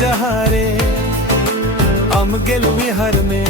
जहारे am gelumi har me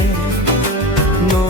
no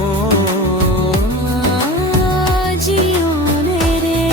जीवन रे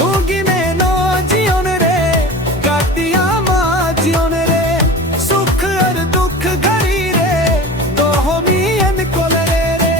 होगी मैं नो जीवन रे कातिया माँ जीवन रे सुख और दुख घड़ी रे तो होमी अन कोलरे रे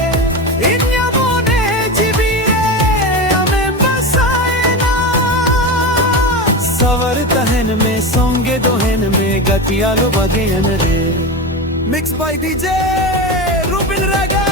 इन्या मोने जीवी रे हमें बसाए ना सवर तहन में सोंगे दोहन में गतिया लो बगेन रे मिक्स बाय डीजे रूबिन रागा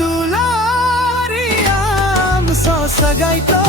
दुलारिया सो सगाई तो